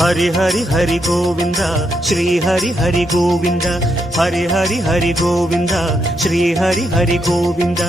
हरि हरि हरि गोविंद श्री हरि हरि गोविंद हरि हरि हरि गोविंद श्री हरि हरि गोविंद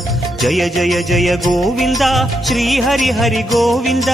जय जय जय गोविंद श्री हरि हरि गोविंद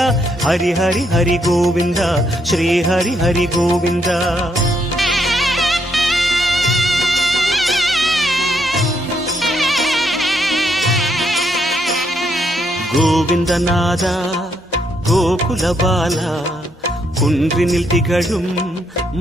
हरि हरि हरि गोविंद श्री हरि हरि गोविंद गोविंदनाद गोकुल बाला குன்றினில் திகழும்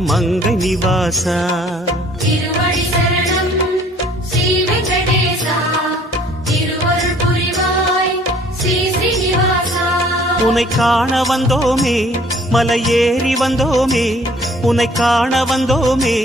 மங்கை நிவாசா திருவடி சரணம் ஸ்ரீ வெங்கடேசா திருவருள் புரிவாய் ஸ்ரீ ஸ்ரீனிவாசா உன்னை காண வந்தோமே மலை ஏறி வந்தோமே உன்னை காண வந்தோமே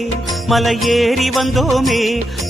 மலை ஏறி வந்தோமே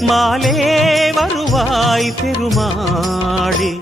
மாலே வருவாய் பெருமாளே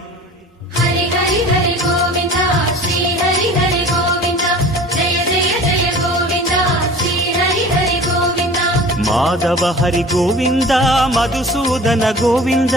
माधव हरि गोविंद मधुसूदन गोविंद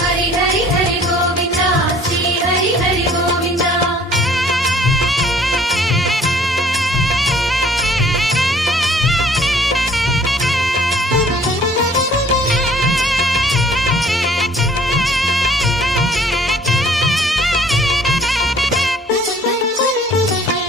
हरि हरि हरि गोविंद श्री हरि हरि गोविंद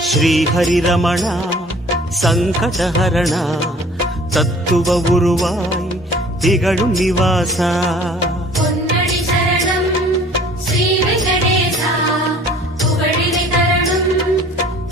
श्री हरि रमण संकट हरण தத்துவ உருவாய் திகழும் நிவாசா பொன்னடி சரணம் ஸ்ரீ வெங்கடேசா புகழினை தரணும்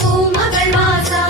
பூமகள் வாசா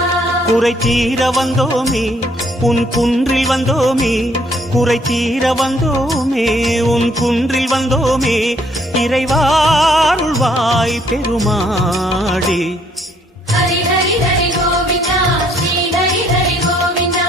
குறை தீர வந்தோமே உன் குன்றில் வந்தோமே குறை தீர வந்தோமே உன் குன்றில் வந்தோமே இறைவாருள்வாய் பெருமாளே ஹரி ஹரி ஹரி கோவிந்தா ஸ்ரீ ஹரி ஹரி கோவிந்தா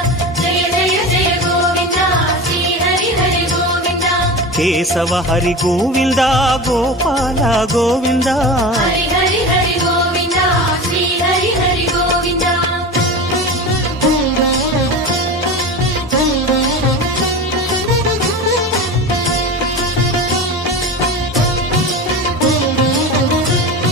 केशव हरि गोविंद गोपाल गोविंद हरि हरि हरि गोविंद श्री हरि हरि गोविंद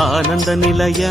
आनंद निलय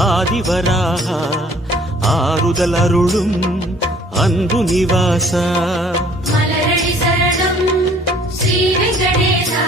आदिवराह ஆறுதல் அருளும் அன்பு நிவாசா மலரடி சரணம் ஸ்ரீ வெங்கடேசா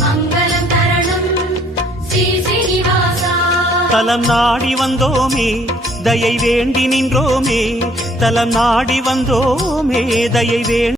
மங்களம் தரணும் ஸ்ரீ ஸ்ரீனிவாசா தலம் நாடி வந்தோமே தயை வேண்டி நின்றோமே தலம் நாடி வந்தோமே தயை வேண்டி